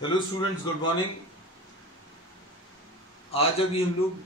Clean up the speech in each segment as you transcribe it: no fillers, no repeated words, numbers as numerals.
Hello students, good morning. आज अभी हम लोग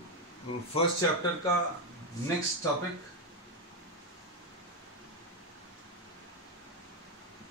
फर्स्ट चैप्टर का next topic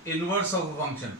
inverse of a function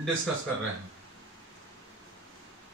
discuss कर रहे हैं।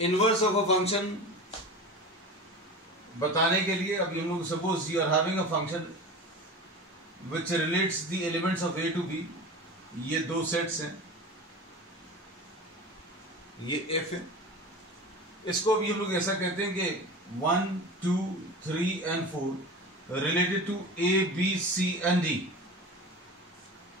इनवर्स ऑफ अ फंक्शन बताने के लिए अभी हम लोग suppose you are having a function which relates the elements of A to B. ये दो सेट्स हैं, ये एफ है। इसको अभी हम लोग ऐसा कहते हैं कि 1, 2, 3 and 4 related to A B C and D.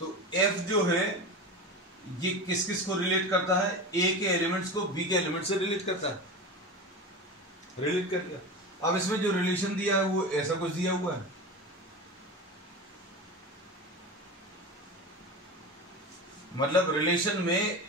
तो एफ जो है ये किस किस को रिलेट करता है? ए के एलिमेंट्स को बी के एलिमेंट से रिलेट करता है। रिलेट कर दिया। अब इसमें जो रिलेशन दिया है वो ऐसा कुछ दिया हुआ है। मतलब रिलेशन में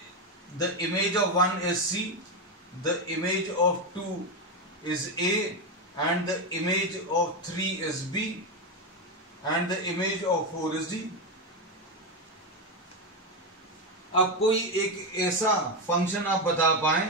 the image of 1 is C, the image of 2 is A and the image of 3 is B and the image of 4 is D. अब कोई एक ऐसा फंक्शन आप बता पाए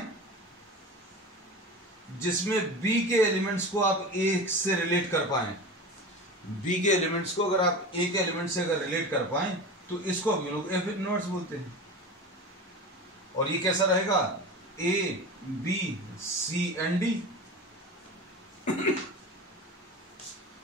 जिसमें b के एलिमेंट्स को आप a से रिलेट कर पाए। b के एलिमेंट्स को अगर आप a के एलिमेंट से अगर रिलेट कर पाए तो इसको हम लोग एफ इनवर्स बोलते हैं। और ये कैसा रहेगा? a b c and d।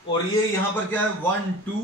और ये यहां पर क्या है? 1, 2,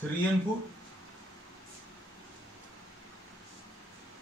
3 एंड 4।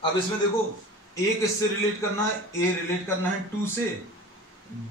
अब इसमें देखो a किससे रिलेट करना है? a रिलेट करना है 2 से,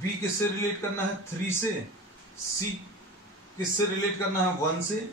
b किससे रिलेट करना है? 3 से, c किससे रिलेट करना है? 1 से,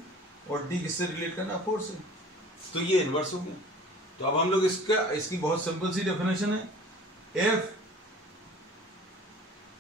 और d किससे रिलेट करना है? 4 से। तो ये इनवर्स हो गया। तो अब हम लोग इसकी बहुत सिंपल सी डेफिनेशन है।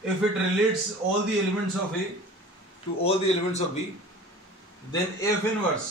if it relates all the elements of a to all the elements of b, then f inverse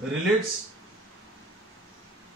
relates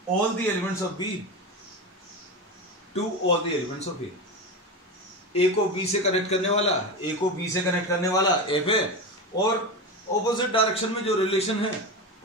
all the elements of b to all the elements of a। a को b से connect करने वाला, a को b से connect करने वाला f है, और ऑपोजिट डायरेक्शन में जो रिलेशन है,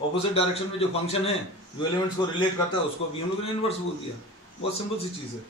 ऑपोजिट डायरेक्शन में जो फंक्शन है, जो एलिमेंट्स को रिलेट करता है, उसको भी हम लोग ने इनवर्स बोल दिया। बहुत सिंपल सी चीज है।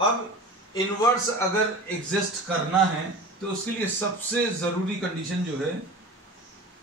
अब इनवर्स अगर एग्जिस्ट करना है तो उसके लिए सबसे जरूरी कंडीशन जो है,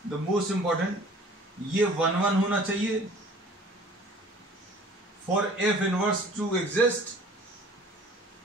द मोस्ट इंपॉर्टेंट, ये 1, 1 होना चाहिए। For F inverse two exist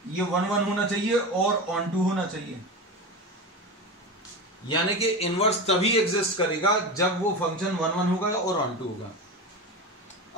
ये 1, 1 होना चाहिए और ऑन टू होना चाहिए। यानी कि इनवर्स तभी एग्जिस्ट करेगा जब वो फंक्शन 1, 1 होगा और ऑन टू होगा।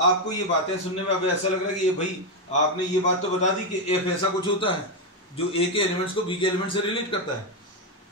आपको ये बातें सुनने में अभी ऐसा लग रहा है कि ये भाई आपने ये बात तो बता दी कि एफ ऐसा कुछ होता है जो ए के एलिमेंट्स को बी के एलिमेंट से रिलेट करता है,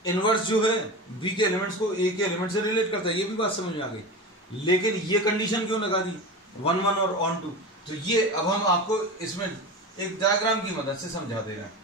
इनवर्स जो है बी के एलिमेंट्स को ए के एलिमेंट से रिलेट करता है। ये भी बात समझ में आ गई, लेकिन ये कंडीशन क्यों लगा दी 1, 1 और ऑन टू? तो ये अब हम आपको इसमें एक डायग्राम की मदद से समझा दे रहे हैं।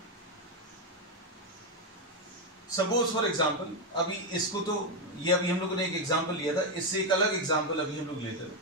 सपोज फॉर एग्जाम्पल, अभी इसको तो ये अभी हम लोगों ने एक एग्जाम्पल लिया था, इससे एक अलग एग्जाम्पल अभी हम लोग लेते हैं।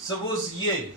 सपोज ये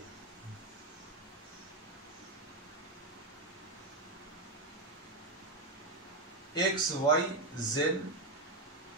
x, y, z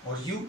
और u।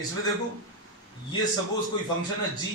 इसमें देखो ये सपोज कोई फंक्शन है g।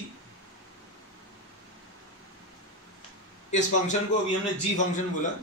इस फंक्शन को अभी हमने g फंक्शन बोला।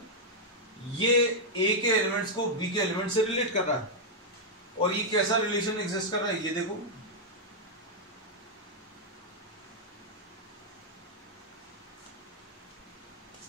ये a के एलिमेंट्स को b के एलिमेंट से रिलेट कर रहा है, और ये कैसा रिलेशन एग्जिस्ट कर रहा है? ये देखो,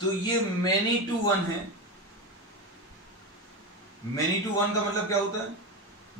तो ये many to 1 है। many to 1 का मतलब क्या होता है?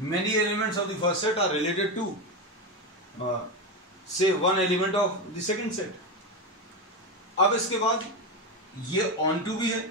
many elements of the first set are related to say one element of the second set। अब इसके बाद ये on to भी है।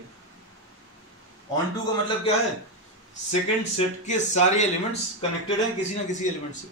on to का मतलब क्या है? सेकेंड सेट के सारे एलिमेंट्स कनेक्टेड हैं किसी ना किसी एलिमेंट से।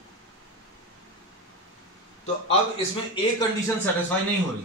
तो अब इसमें एक कंडीशन सेटिस्फाई नहीं हो रही।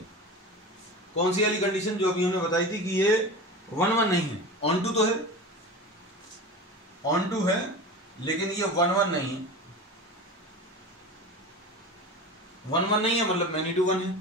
कौन सी वाली कंडीशन? जो अभी हमने बताई थी कि ये 1, 1 नहीं है। ऑन टू तो है, ऑन टू है, लेकिन ये 1, 1 नहीं है। 1, 1 नहीं है मतलब मैनी टू 1 है।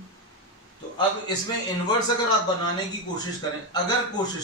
तो अब इसमें इनवर्स अगर आप बनाने की कोशिश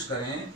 करें,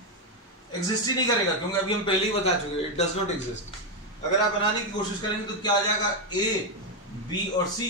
एग्जिस्ट ही नहीं करेगा, क्योंकि अभी हम पहले ही बता चुके हैं इट डज नॉट एग्जिस्ट। अगर आप बनाने की कोशिश करेंगे तो क्या आ जाएगा, ए बी और सी,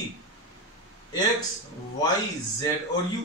एक्स वाई जेड और यू।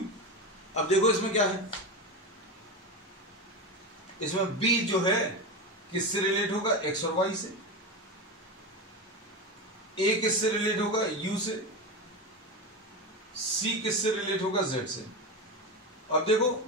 अब देखो इसमें क्या है, इसमें बी जो है किससे रिलेट होगा, एक्स और वाई से, ए किससे रिलेट होगा, यू से, सी किससे रिलेट होगा, जेड से। अब देखो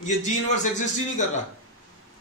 ये जी इनवर्स एग्जिस्ट ही नहीं कर रहा।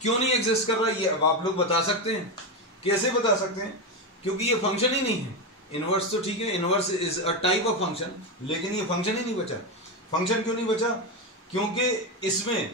क्यों नहीं एग्जिस्ट कर रहा, ये अब आप लोग बता सकते हैं। कैसे बता सकते हैं, क्योंकि ये फंक्शन ही नहीं है। इनवर्स तो ठीक है, inverse is a type of function, लेकिन ये फंक्शन ही नहीं बचा। फंक्शन क्यों नहीं बचा, क्योंकि इसमें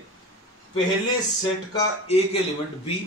पहले सेट का एक एलिमेंट बी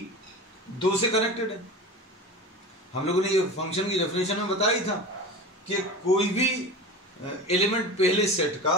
2 से कनेक्टेड है। हम लोगों ने ये फंक्शन की डेफिनेशन में बताया ही था कि कोई भी एलिमेंट पहले सेट का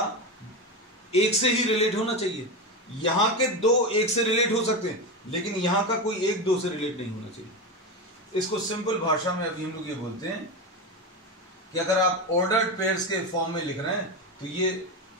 एक से ही रिलेट होना चाहिए। यहां के दो एक से रिलेट हो सकते हैं, लेकिन यहां का कोई एक 2 से रिलेट नहीं होना चाहिए। इसको सिंपल भाषा में अभी हम लोग ये बोलते हैं कि अगर आप ऑर्डर्ड पेयर्स के फॉर्म में लिख रहे हैं तो ये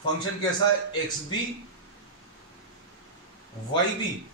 फंक्शन कैसा है, एक्स बी वाई बी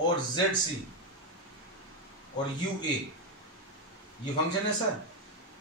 और जेड सी और यू ए, ये फंक्शन ऐसा है।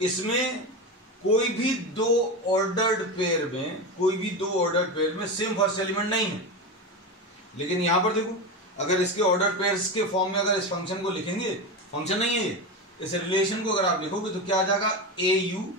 इसमें कोई भी दो ऑर्डर्ड पेयर में सेम फर्स्ट एलिमेंट नहीं है। लेकिन यहां पर देखो, अगर इसके ऑर्डर्ड पेयर्स के फॉर्म में अगर इस फंक्शन को लिखेंगे, फंक्शन नहीं है ये, इस रिलेशन को अगर आप लिखोगे तो क्या आ जाएगा, A U,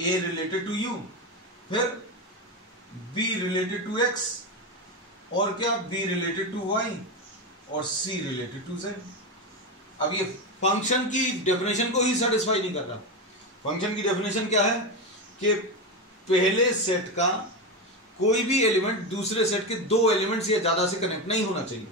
A related to U, फिर बी रिलेटेड टू एक्स, और क्या, बी रिलेटेड टू वाई, और सी रिलेटेड टू जेड। अब ये फंक्शन की डेफिनेशन को ही सेटिस्फाई नहीं कर रहा। फंक्शन की डेफिनेशन क्या है कि पहले सेट का कोई भी एलिमेंट दूसरे सेट के 2 एलिमेंट्स या ज्यादा से कनेक्ट नहीं होना चाहिए।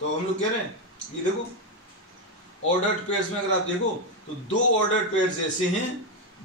तो हम लोग कह रहे हैं, ये देखो ऑर्डर्ड पेयर्स में अगर आप देखो तो 2 ऑर्डर्ड पेयर्स ऐसे हैं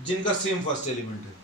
जिनका सेम फर्स्ट एलिमेंट है।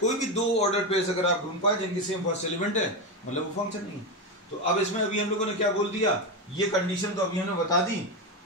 कोई भी 2 ऑर्डर्ड पेयर्स अगर आप ढूंढ पाए जिनकी सेम फर्स्ट एलिमेंट है, मतलब वो फंक्शन नहीं है। तो अब इसमें अभी हम लोगों ने क्या बोल दिया, ये कंडीशन तो अभी हमने बता दी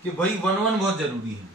कि भाई 1-1 बहुत जरूरी है।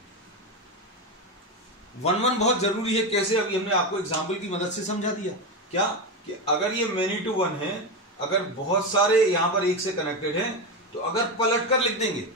1-1 बहुत जरूरी है कैसे, अभी हमने आपको एग्जाम्पल की मदद से समझा दिया। क्या कि अगर ये मेनी टू 1 है, अगर बहुत सारे यहां पर एक से कनेक्टेड है, तो अगर पलट कर लिख देंगे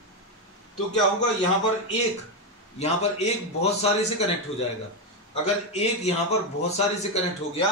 तो क्या होगा, यहां पर एक बहुत सारे से कनेक्ट हो जाएगा। अगर एक यहां पर बहुत सारे से कनेक्ट हो गया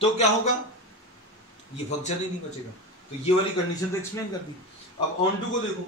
तो क्या होगा, ये फंक्शन ही नहीं बचेगा। तो ये वाली कंडीशन तो एक्सप्लेन कर दी। अब ऑन टू को देखो,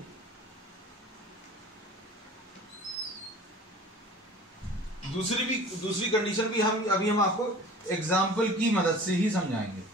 दूसरी कंडीशन भी हम आपको एग्जाम्पल की मदद से ही समझाएंगे।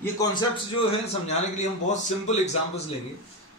ये कॉन्सेप्ट्स जो है समझाने के लिए हम बहुत सिंपल एग्जांपल्स लेंगे,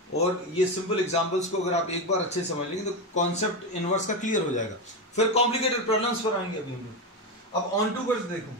और ये सिंपल एग्जांपल्स को अगर आप एक बार अच्छे से समझ लेंगे तो कॉन्सेप्ट इनवर्स का क्लियर हो जाएगा। फिर कॉम्प्लिकेटेड प्रॉब्लम्स पर आएंगे अभी हम लोग। अब ऑन टू पर देखो,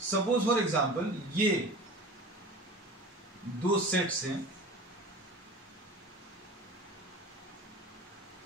सपोज फॉर एग्जांपल ये 2 सेट्स हैं,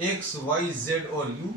एक्स वाई जेड और यू,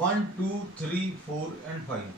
1 2 3 4 एंड 5।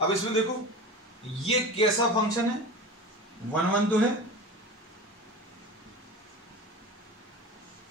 अब इसमें देखो ये कैसा फंक्शन है, 1-1 तो है,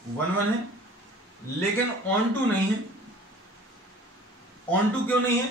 1-1 है, लेकिन ऑन टू नहीं है। ऑन टू क्यों नहीं है,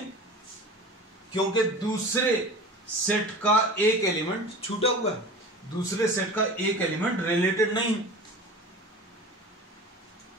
क्योंकि दूसरे सेट का एक एलिमेंट छूटा हुआ है, दूसरे सेट का एक एलिमेंट रिलेटेड नहीं है।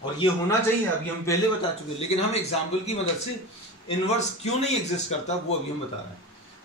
और ये होना चाहिए, अभी हम पहले बता चुके हैं, लेकिन हम एग्जाम्पल की मदद से इनवर्स क्यों नहीं एग्जिस्ट करता वो अभी हम बता रहे हैं।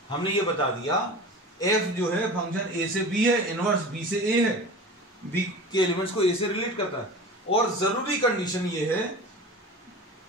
हमने ये बता दिया f जो है फंक्शन a से b है, इनवर्स b से a है, b के एलिमेंट्स को a से रिलेट करता है, और जरूरी कंडीशन ये है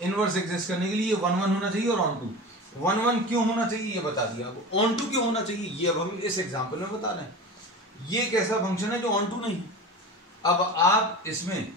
इनवर्स एग्जिस्ट करने के लिए 1-1 होना चाहिए और ऑन टू। 1-1 क्यों होना चाहिए ये बता दिया, अब ऑन टू क्यों होना चाहिए ये अब हम इस एग्जाम्पल में बता रहे हैं। ये एक ऐसा फंक्शन है जो ऑन टू नहीं है। अब आप इसमें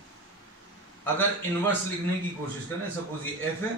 अगर इनवर्स लिखने की कोशिश करें, सपोज ये f है,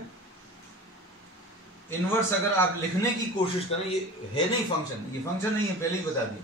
इनवर्स अगर आप लिखने की कोशिश करें, ये है नहीं फंक्शन, ये फंक्शन नहीं है, पहले ही बता दिया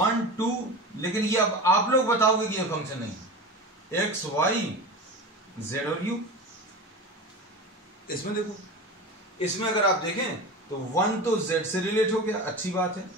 1 2, लेकिन ये अब आप लोग बताओगे कि ये फंक्शन नहीं है, एक्स वाई जेड और यू। इसमें देखो, इसमें अगर आप देखें तो 1 तो z से रिलेट हो गया, अच्छी बात है,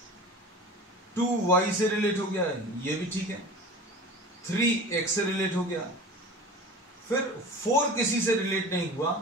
2 y से रिलेट हो गया, ये भी ठीक है, 3 x से रिलेट हो गया, फिर 4 किसी से रिलेट नहीं हुआ,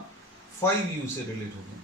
5 u से रिलेट हो गया।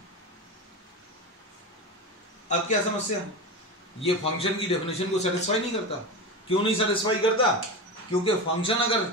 अब क्या समस्या है? ये फंक्शन की डेफिनेशन को सेटिस्फाई नहीं करता। क्यों नहीं सेटिस्फाई करता? क्योंकि फंक्शन अगर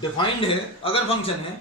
डिफाइंड है, अगर फंक्शन है,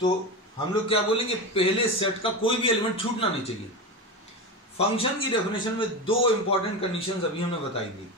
तो हम लोग क्या बोलेंगे, पहले सेट का कोई भी एलिमेंट छूटना नहीं चाहिए। फंक्शन की डेफिनेशन में 2 इंपॉर्टेंट कंडीशंस अभी हमने बताई थी,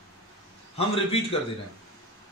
हम रिपीट कर दे रहे हैं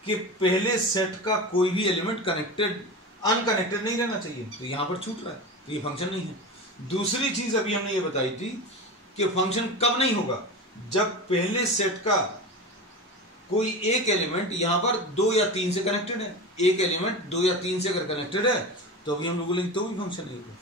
कि पहले सेट का कोई भी एलिमेंट कनेक्टेड अनकनेक्टेड नहीं रहना चाहिए, तो यहां पर छूट रहा है, तो ये फंक्शन नहीं है। दूसरी चीज अभी हमने ये बताई थी कि फंक्शन कब नहीं होगा, जब पहले सेट का कोई एक एलिमेंट यहां पर 2 या 3 से कनेक्टेड है। एक एलिमेंट 2 या 3 से अगर कनेक्टेड है तो अभी हम लोग बोलेंगे तो भी फंक्शन नहीं होगा।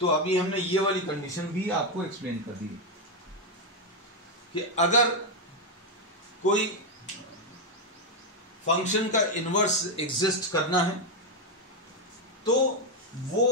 तो अभी हमने ये वाली कंडीशन भी आपको एक्सप्लेन कर दी कि अगर कोई फंक्शन का इनवर्स एग्जिस्ट करना है तो वो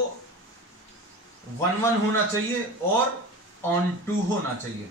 1 1 होना चाहिए और ऑन टू होना चाहिए।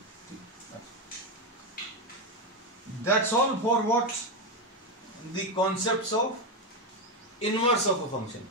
That's all for what the concepts of inverse of a function.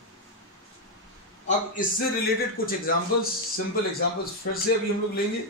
अब इससे रिलेटेड कुछ एग्जांपल्स, सिंपल एग्जांपल्स फिर से अभी हम लोग लेंगे।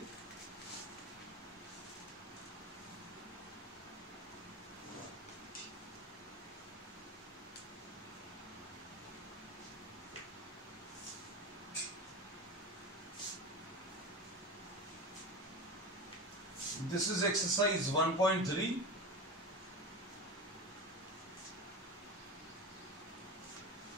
This is exercise 1.3.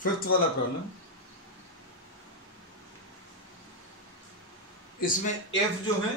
फिफ्थ वाला प्रॉब्लम, इसमें f जो है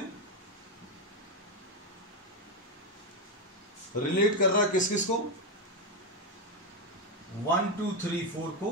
रिलेट कर रहा है किस किस को, 1 2 3 4 को,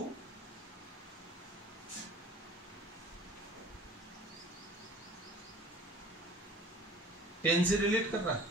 टेन से रिलेट कर रहा है।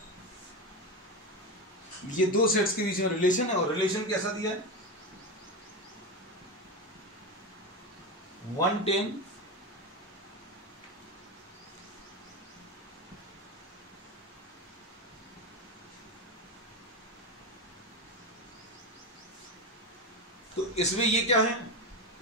ये 2 सेट्स के बीच में रिलेशन है और रिलेशन कैसा दिया है, 1 10 तो इसमें ये क्या है,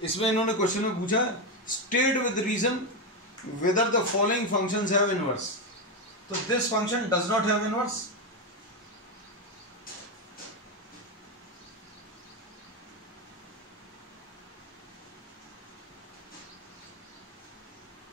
इसमें इन्होंने क्वेश्चन में पूछा state with reason whether the following functions have inverse. तो this function does not have inverse.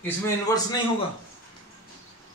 इसमें इनवर्स नहीं होगा।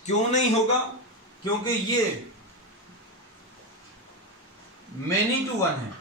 क्यों नहीं होगा? क्योंकि ये मेनी टू वन है।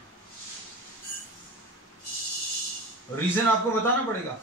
रीजन आपको बताना पड़ेगा।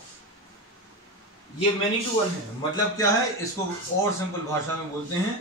ये मेनी टू वन है, मतलब क्या है, इसको और सिंपल भाषा में बोलते हैं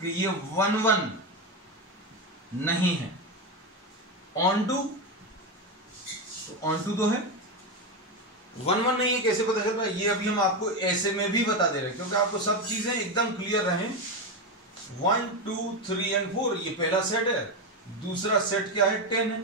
कि ये 1 1 नहीं है। ऑन टू, तो ऑन टू तो है, 1 1 नहीं है। कैसे पता चल रहा है? ये अभी हम आपको ऐसे में भी बता दे रहे हैं, क्योंकि आपको सब चीजें एकदम क्लियर रहें। 1 2 3 और 4 ये पहला सेट है। दूसरा सेट क्या है, 10 है,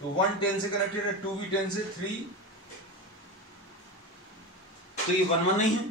तो 1 10 से कनेक्टेड है, 2 भी 10 से, 3, तो ये 1 1 नहीं है।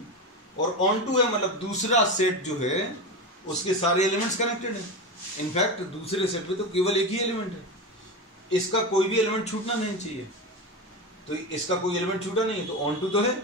और ऑन टू है, मतलब दूसरा सेट जो है उसके सारे एलिमेंट्स कनेक्टेड है। इनफैक्ट दूसरे सेट में तो केवल एक ही एलिमेंट है, इसका कोई भी एलिमेंट छूटना नहीं चाहिए। तो इसका कोई एलिमेंट छूटा नहीं है, तो ऑन टू तो है,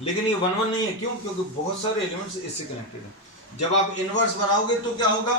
लेकिन ये 1 1 नहीं है। क्यों? क्योंकि बहुत सारे एलिमेंट्स इससे कनेक्टेड है। जब आप इनवर्स बनाओगे तो क्या होगा,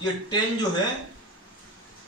ये 10 जो है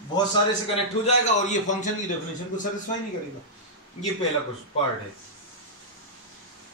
बहुत सारे से कनेक्ट हो जाएगा और ये फंक्शन की डेफिनेशन को सेटिस्फाई नहीं करेगा। ये पहला पार्ट है।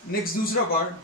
नेक्स्ट दूसरा पार्ट,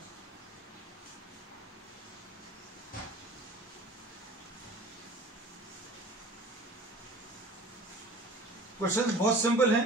क्वेश्चन बहुत सिंपल है,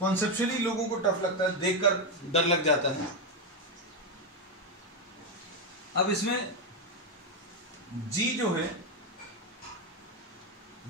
कॉन्सेप्चुअली लोगों को टफ लगता है, देखकर डर लग जाता है। अब इसमें जी जो है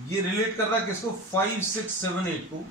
ये रिलेट कर रहा है किसको, 5 6 7 8 को,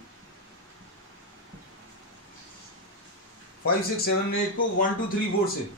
5 6 7 8 को 1 2 3 4 से।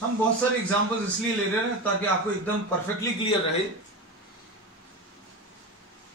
हम बहुत सारे एग्जांपल्स इसलिए ले रहे हैं ताकि आपको एकदम परफेक्टली क्लियर रहे।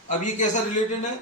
अब ये कैसा रिलेटेड है,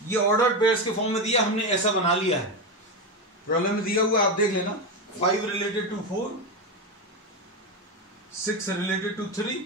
ये ऑर्डर्ड पेयर्स के फॉर्म में दिया, हमने ऐसा बना लिया है। प्रॉब्लम में दिया हुआ आप देख लेना, 5 related to 4, 6 related to 3,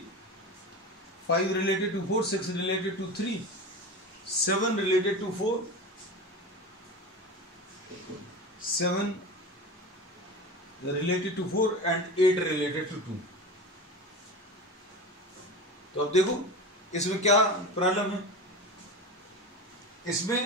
5 related to 4, 6 related to 3, 7 related to 4, 7 related to 4 and 8 related to 2। तो अब देखो इसमें क्या प्रॉब्लम है, इसमें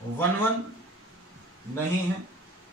1 1 नहीं है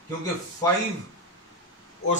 क्योंकि 5 और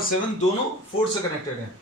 7 दोनों 4 से कनेक्टेड हैं।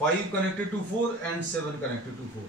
5 connected to 4 and 7 connected to 4।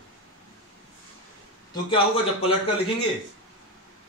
तो क्या होगा जब पलट कर लिखेंगे,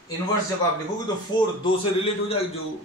इनवर्स जब आप लिखोगे तो 4 2 से रिलेट हो जाएगा, जो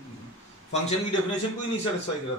फंक्शन की डेफिनेशन को ही नहीं सेटिस्फाई करा।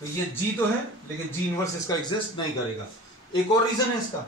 तो ये जी तो है लेकिन जी इनवर्स इसका एग्जिस्ट नहीं करेगा। एक और रीजन है इसका,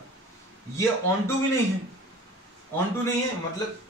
ये ऑन टू भी नहीं है। ऑन टू नहीं है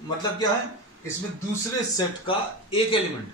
मतलब क्या है, इसमें दूसरे सेट का एक एलिमेंट,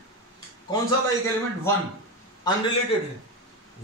कौन सा वाला एक एलिमेंट, 1 अनरिलेटेड है।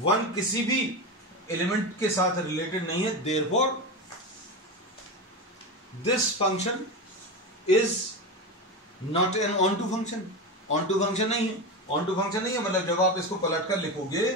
1 किसी भी एलिमेंट के साथ रिलेटेड नहीं है, therefore this function is not an onto function. Onto function नहीं है, ऑन टू फंक्शन नहीं है मतलब जब आप इसको पलट कर लिखोगे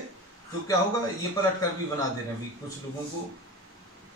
तो क्या होगा, ये पलट कर भी बना देना भी, कुछ लोगों को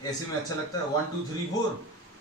ऐसे में अच्छा लगता है 1 2 3 4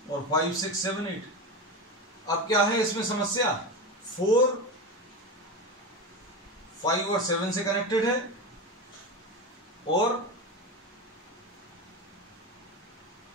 और 5 6 7 8। अब क्या है इसमें समस्या, 4 5 और 7 से कनेक्टेड है और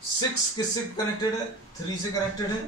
6 किससे कनेक्टेड है, 3 से कनेक्टेड है।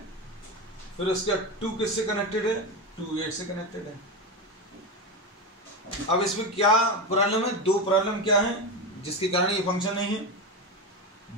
फिर उसके 2 किससे कनेक्टेड है, 2 8 से कनेक्टेड है। अब इसमें क्या प्रॉब्लम है, 2 प्रॉब्लम क्या है जिसके कारण ये फंक्शन नहीं है।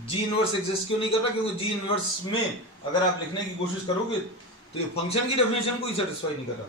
जी इनवर्स एग्जिस्ट क्यों नहीं कर रहा, क्योंकि जी इनवर्स में अगर आप लिखने की कोशिश करोगे तो ये फंक्शन की डेफिनेशन को ही सेटिस्फाई नहीं कर रहा।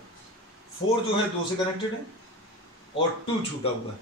4 जो है 2 से कनेक्टेड है और 2 छूटा हुआ है।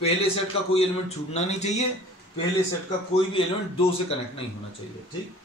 पहले सेट का कोई एलिमेंट छूटना नहीं चाहिए, पहले सेट का कोई भी एलिमेंट 2 से कनेक्ट नहीं होना चाहिए। ठीक,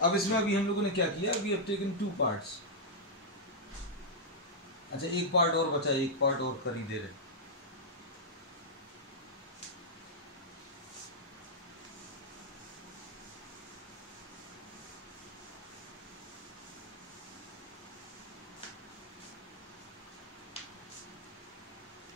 अब इसमें अभी हम लोगों ने क्या किया, वी हैव टेकन 2 पार्ट्स। अच्छा एक पार्ट और बचा, एक पार्ट और कर ही दे रहे।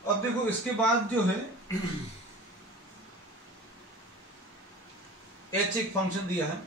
अब देखो इसके बाद जो है h एक फंक्शन दिया है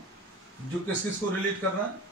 जो किस किस को रिलेट कर रहा है,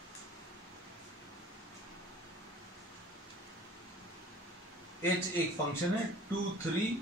h एक फंक्शन है 2 3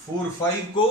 4 5 को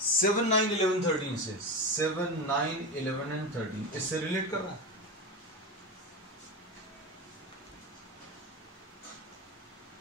7 9 11 13 से 7 9 11 एंड 13 इससे रिलेट कर रहा है।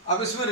अब इसमें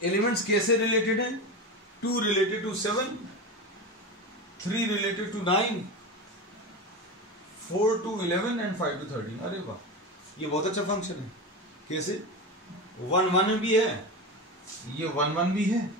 एलिमेंट्स कैसे रिलेटेड है, 2 related to 7, 3 related to 9, 4 to 11 and 5 to 13। अरे वाह, ये बहुत अच्छा फंक्शन है। कैसे, 1 1 भी है, ये 1 1 भी है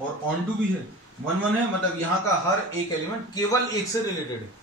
और ऑन टू भी है। 1 1 है मतलब यहां का हर एक एलिमेंट केवल एक से रिलेटेड है।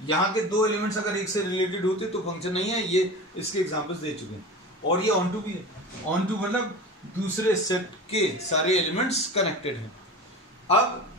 यहां के 2 एलिमेंट्स अगर एक से रिलेटेड होते तो फंक्शन नहीं है, ये इसके एग्जांपल्स दे चुके हैं। और ये ऑन टू भी है, ऑन टू मतलब दूसरे सेट के सारे एलिमेंट्स कनेक्टेड हैं। अब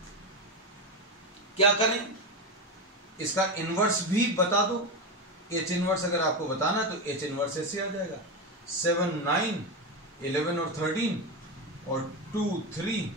क्या करें, इसका इनवर्स भी बता दो। एच इनवर्स अगर आपको बताना तो एच इनवर्स ऐसे आ जाएगा, 7 9 11 और 13 और 2 3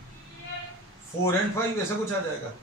4 एंड 5 ऐसा कुछ आ जाएगा।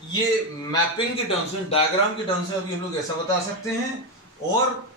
ये मैपिंग के टर्म्स में, डायग्राम के टर्म्स में अभी हम लोग ऐसा बता सकते हैं। और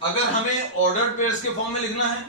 अगर हमें ऑर्डर्ड पेयर्स के फॉर्म में लिखना है,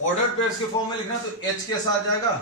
ऑर्डर्ड पेयर्स के फॉर्म में लिखना है तो एच कैसा आ जाएगा,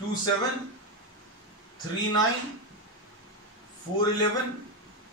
2 7 3 9 4 11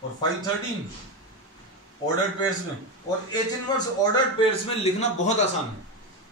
और 5 13 ऑर्डर्ड पेयर्स में। और एच इनवर्स ऑर्डर्ड पेयर्स में लिखना बहुत आसान है।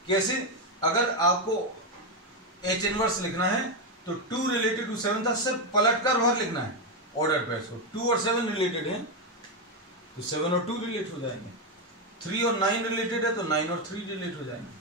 कैसे, अगर आपको एच इनवर्स लिखना है तो 2 रिलेटेड टू 7 था, सिर्फ पलट कर बाहर लिखना है ऑर्डर्ड पेयर्स को। 2 और 7 रिलेटेड है तो 7 और 2 रिलेट हो जाएंगे। 3 और 9 रिलेटेड है तो 9 और 3 रिलेट हो जाएंगे।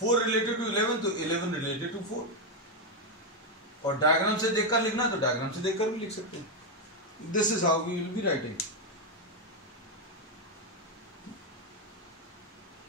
4 रिलेटेड टू 11 तो 11 रिलेटेड टू 4। और डायग्राम से देखकर लिखना तो डायग्राम से देखकर भी लिख सकते हैं। This is how we will be writing.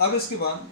अब इसके बाद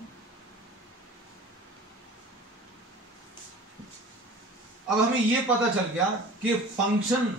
अब हमें यह पता चल गया कि फंक्शन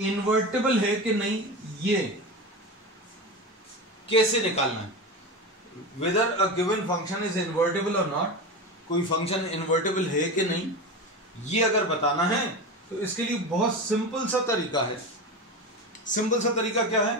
इन्वर्टेबल है कि नहीं, ये कैसे निकालना है, weather a given function is invertible और नॉट, कोई फंक्शन इन्वर्टेबल है कि नहीं, ये अगर बताना है तो इसके लिए बहुत सिंपल सा तरीका है। सिंपल सा तरीका क्या है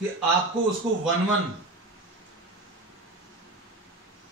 कि आपको उसको 1-1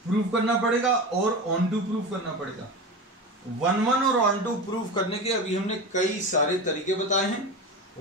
प्रूव करना पड़ेगा और ऑन टू प्रूव करना पड़ेगा। 1-1 और ऑन टू प्रूव करने के अभी हमने कई सारे तरीके बताए हैं।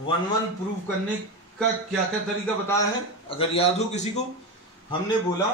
1-1 प्रूव करने का क्या क्या तरीका बताया है, अगर याद हो किसी को, हमने बोला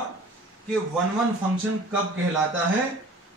कि 1-1 फंक्शन कब कहलाता है,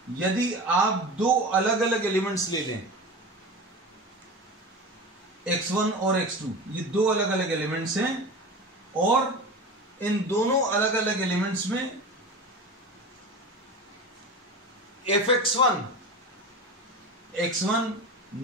यदि आप दो अलग अलग एलिमेंट्स ले लें, x1 और x2, ये दो अलग अलग एलिमेंट्स हैं और इन दोनों अलग अलग एलिमेंट्स में fx1 x1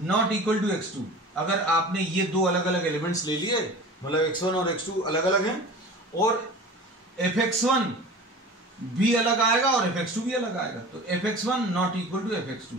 not equal to x2, अगर आपने ये दो अलग अलग एलिमेंट्स ले लिए, मतलब x1 और x2 अलग अलग हैं, और fx1 भी अलग आएगा और fx2 भी अलग आएगा, तो fx1 not equal to fx2,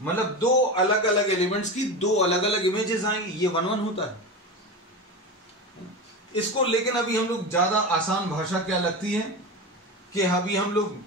मतलब दो अलग अलग एलिमेंट्स की दो अलग अलग इमेजेस आएंगी, ये 1-1 होता है इसको। लेकिन अभी हम लोग ज्यादा आसान भाषा क्या लगती है कि अभी हम लोग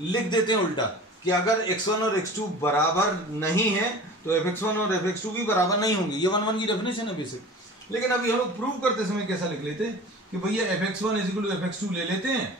लिख देते हैं उल्टा, कि अगर x1 और x2 बराबर नहीं है तो fx1 और fx2 भी बराबर नहीं होंगे, ये 1-1 की डेफिनेशन है बेसिक। लेकिन अभी हम लोग प्रूव करते समय कैसा लिख लेते हैं कि भैया fx1 is equal to fx2 ले लेते हैं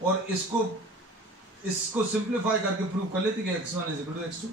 और इसको सिंप्लीफाई करके प्रूव कर लेते हैं कि x1 is equal to x2।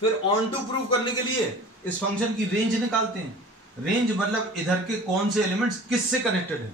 फिर ऑन टू प्रूव करने के लिए इस फंक्शन की रेंज निकालते हैं। रेंज मतलब इधर के कौन से एलिमेंट्स किससे कनेक्टेड है,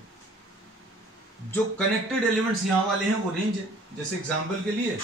जो कनेक्टेड एलिमेंट्स यहां वाले हैं वो रेंज है। जैसे एग्जांपल के लिए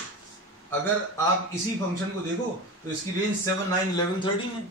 अगर आप इसी फंक्शन को देखो तो इसकी रेंज 7, 9, 11, 13 है,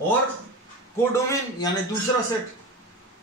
और कोडोमेन यानी दूसरा सेट,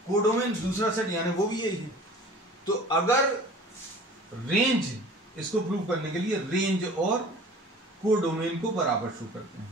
कोडोमेन दूसरा सेट यानी वो भी यही है। तो अगर रेंज, इसको प्रूव करने के लिए रेंज और कोडोमेन को बराबर शो करते हैं।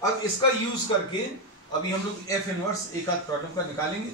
अब इसका यूज करके अभी हम लोग एफ इनवर्स एक आध प्रॉब्लम का निकालेंगे।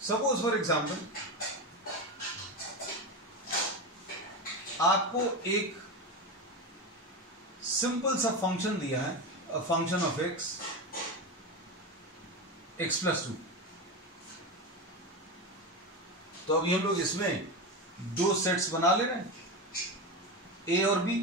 सपोज फॉर एग्जाम्पल आपको एक सिंपल सा फंक्शन दिया है, अ फंक्शन ऑफ x + 2। तो अभी हम लोग इसमें दो सेट्स बना ले रहे हैं, ए और बी,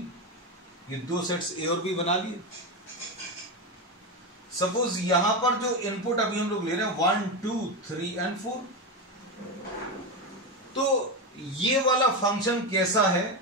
ये दो सेट्स ए और बी बना लिए। सपोज यहां पर जो इनपुट अभी हम लोग ले रहे हैं 1, 2, 3 और 4, तो ये वाला फंक्शन कैसा है,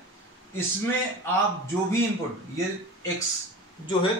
इसमें आप जो भी इनपुट, ये x जो है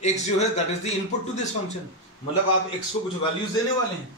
that is the input to this function, मतलब आप x को कुछ वैल्यूज देने वाले हैं,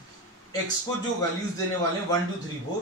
x को जो वैल्यूज देने वाले हैं 1, 2, 3, 4,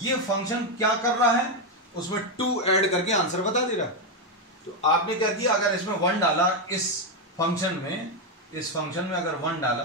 ये फंक्शन क्या कर रहा है, उसमें 2 ऐड करके आंसर बता दे रहा है। तो आपने क्या किया, अगर इसमें 1 डाला, इस फंक्शन में अगर 1 डाला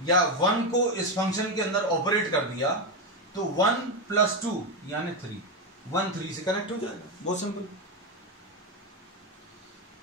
या 1 को इस फंक्शन के अंदर ऑपरेट कर दिया, तो 1 + 2 यानी 3, 1 3 से कनेक्ट हो जाएगा, बहुत सिंपल।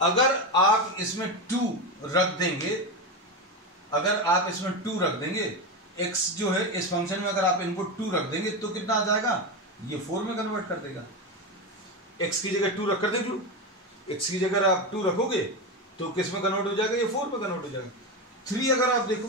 अगर आप इसमें 2 रख देंगे, x जो है इस फंक्शन में अगर आप इनपुट 2 रख देंगे तो कितना आ जाएगा, ये 4 में कन्वर्ट कर देगा। x की जगह 2 रख कर देख लो, x की जगह आप 2 रखोगे तो किस में कन्वर्ट हो जाएगा, ये 4 में कन्वर्ट हो जाएगा। 3 अगर आप देखो,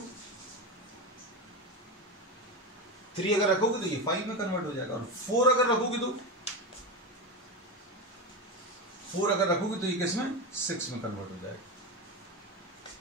3 अगर रखोगे तो ये 5 में कन्वर्ट हो जाएगा, और 4 अगर रखोगे तो ये किस में, 6 में कन्वर्ट हो जाएगा।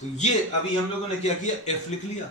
तो ये अभी हम लोगों ने क्या किया, f लिख लिया,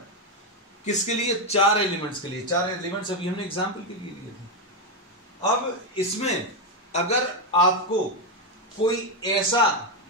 किसके लिए, 4 एलिमेंट्स के लिए। 4 एलिमेंट्स अभी हमने एग्जाम्पल के लिए लिए थे। अब इसमें अगर आपको कोई ऐसा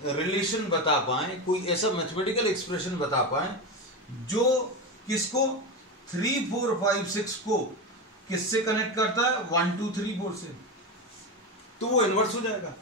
रिलेशन बता पाए, कोई ऐसा मैथमेटिकल एक्सप्रेशन बता पाए जो किसको 3, 4, 5, 6 को किससे कनेक्ट करता है, 1, 2, 3, 4 से, तो वो इनवर्स हो जाएगा।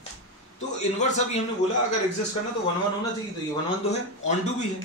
तो इनवर्स अभी हमने बोला अगर एग्जिस्ट करना तो 1, 1 होना चाहिए, तो ये 1, 1 तो है, ऑन टू भी है,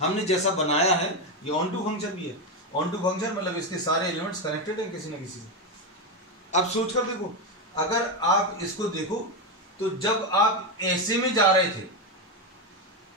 हमने जैसा बनाया है ये ऑन टू फंक्शन भी है। ऑन टू फंक्शन मतलब इसके सारे एलिमेंट्स कनेक्टेड हैं किसी ना किसी से। अब सोच कर देखो, अगर आप इसको देखो तो जब आप ऐसे में जा रहे थे,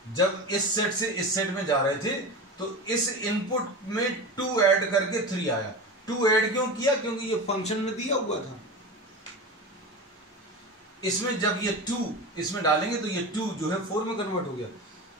जब इस सेट से इस सेट में जा रहे थे, तो इस इनपुट में 2 ऐड करके 3 आया। 2 ऐड क्यों किया? क्योंकि ये फंक्शन में दिया हुआ था। इसमें जब ये 2 इसमें डालेंगे तो ये 2 जो है 4 में कन्वर्ट हो गया,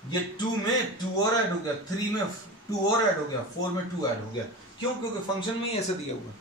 ये 2 में 2 और ऐड हो गया, 3 में 2 और ऐड हो गया, 4 में 2 ऐड हो गया। क्यों? क्योंकि फंक्शन में ही ऐसे दिया हुआ।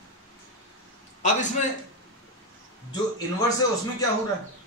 अब इसमें जो इनवर्स है उसमें क्या हो रहा है,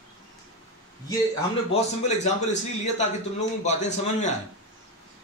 ये हमने बहुत सिंपल एग्जांपल इसलिए लिया ताकि तुम लोगों को बातें समझ में आए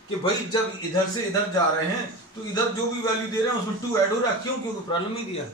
कि भाई जब इधर से इधर जा रहे हैं तो इधर जो भी वैल्यू दे रहे हैं उसमें 2 ऐड हो रहा है। क्यों? क्योंकि प्रॉब्लम ही दिया है।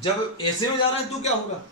जब ऐसे में जा रहे हैं तो क्या होगा,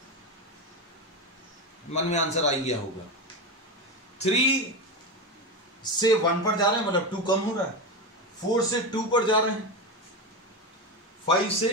मन में आंसर आ गया होगा। 3 से 1 पर जा रहे हैं मतलब 2 कम हो रहा है, 4 से 2 पर जा रहे हैं, 5 से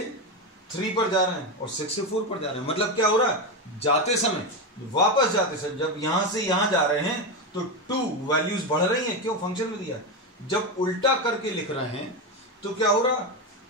3 पर जा रहे हैं और 6 से 4 पर जा रहे हैं। मतलब क्या हो रहा है, जाते समय, वापस जाते समय जब यहां से यहां जा रहे हैं तो 2 वैल्यूज बढ़ रही हैं। क्यों? फंक्शन में दिया है। जब उल्टा करके लिख रहे हैं तो क्या हो रहा,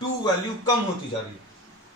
2 वैल्यू कम होती जा रही है,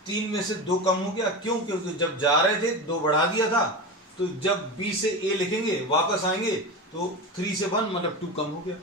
3 में से 2 कम हो गया। क्यों? क्योंकि जब जा रहे थे 2 बढ़ा दिया था, तो जब B से A लिखेंगे वापस आएंगे तो 3 से 1 मतलब 2 कम हो गया,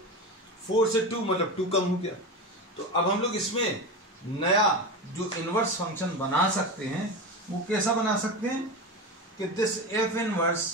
4 से 2 मतलब 2 कम हो गया। तो अब हम लोग इसमें नया जो इनवर्स फंक्शन बना सकते हैं वो कैसा बना सकते हैं कि this F inverse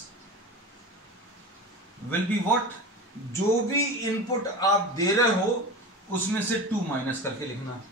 will be what, जो भी इनपुट आप दे रहे हो उसमें से 2 माइनस करके लिखना।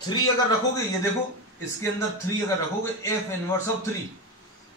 3 अगर रखोगे, ये देखो इसके अंदर 3 अगर रखोगे, एफ इनवर्स ऑफ 3,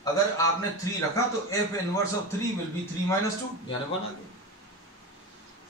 अगर आपने 3 रखा तो F inverse of 3 will be 3 minus 2 यानी 1 आ गया।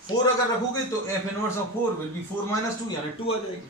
4 अगर रखोगे तो F inverse of 4 will be 4 minus 2 यानी 2 आ जाएगी।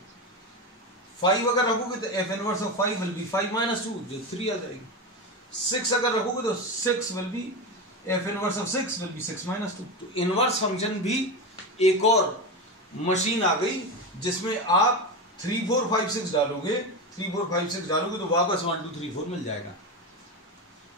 5 अगर रखोगे तो F inverse of 5 will be 5 minus 2 जो 3 आ जाएगी। 6 अगर रखोगे तो 6 will be F inverse of 6 will be 6 minus 2। तो इनवर्स फंक्शन भी एक और मशीन आ गई जिसमें आप 3 4 5 6 डालोगे, 3 4 5 6 डालोगे तो वापस 1 2 3 4 मिल जाएगा।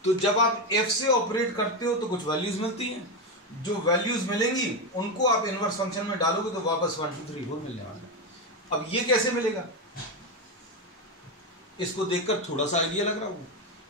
तो जब आप एफ से ऑपरेट करते हो तो कुछ वैल्यूज मिलती हैं, जो वैल्यूज मिलेंगी उनको आप इनवर्स फंक्शन में डालोगे तो वापस 1 2 3 4 मिलने वाला है। अब ये कैसे मिलेगा, इसको देखकर थोड़ा सा आइडिया लग रहा होगा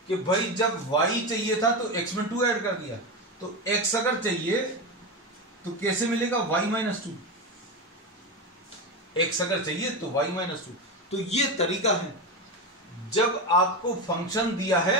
कि भाई जब y चाहिए था तो x में 2 ऐड कर दिया, तो x अगर चाहिए तो कैसे मिलेगा, y माइनस 2। x अगर चाहिए तो y माइनस 2। तो ये तरीका है, जब आपको फंक्शन दिया है,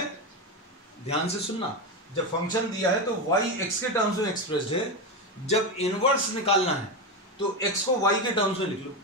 ध्यान से सुनना, जब फंक्शन दिया है तो y x के टर्म्स में एक्सप्रेस्ड है, जब इनवर्स निकालना है तो x को y के टर्म्स में लिख लो।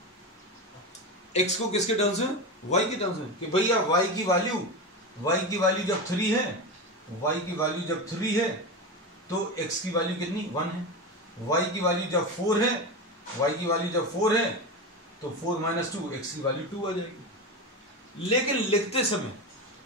x को किसके टर्म्स में, y के टर्म्स में, कि भैया y की वैल्यू जब 3 है, y की वैल्यू जब 3 है तो x की वैल्यू कितनी 1 है, y की वैल्यू जब 4 है, y की वैल्यू जब 4 है तो 4 माइनस 2 x की वैल्यू 2 आ जाएगी। लेकिन लिखते समय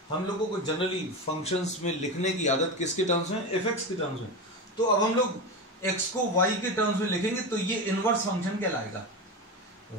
हम लोगों को जनरली फंक्शंस में लिखने की आदत किसके टर्म्स में, fx के टर्म्स में। तो अब हम लोग x को y के टर्म्स में लिखेंगे तो ये इनवर्स फंक्शन कहलाएगा।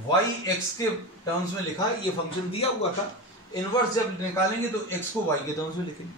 y x के टर्म्स में लिखा, ये फंक्शन दिया हुआ था, इनवर्स जब निकालेंगे तो x को y के टर्म्स में लिखेंगे।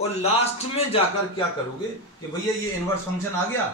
और लास्ट में जाकर क्या करोगे कि भैया ये इनवर्स फंक्शन आ गया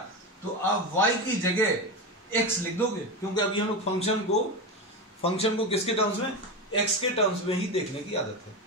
तो आप y की जगह x लिख दोगे, क्योंकि अभी हम लोग फंक्शन को किसके टर्म्स में, x के टर्म्स में ही देखने की आदत है।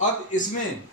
अब इसमें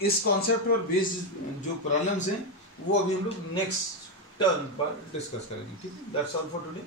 इस कॉन्सेप्ट पर बेस्ड जो प्रॉब्लम्स हैं वो अभी हम लोग नेक्स्ट टर्न पर डिस्कस करेंगे। ठीक है, दैट्स ऑल फॉर टुडे।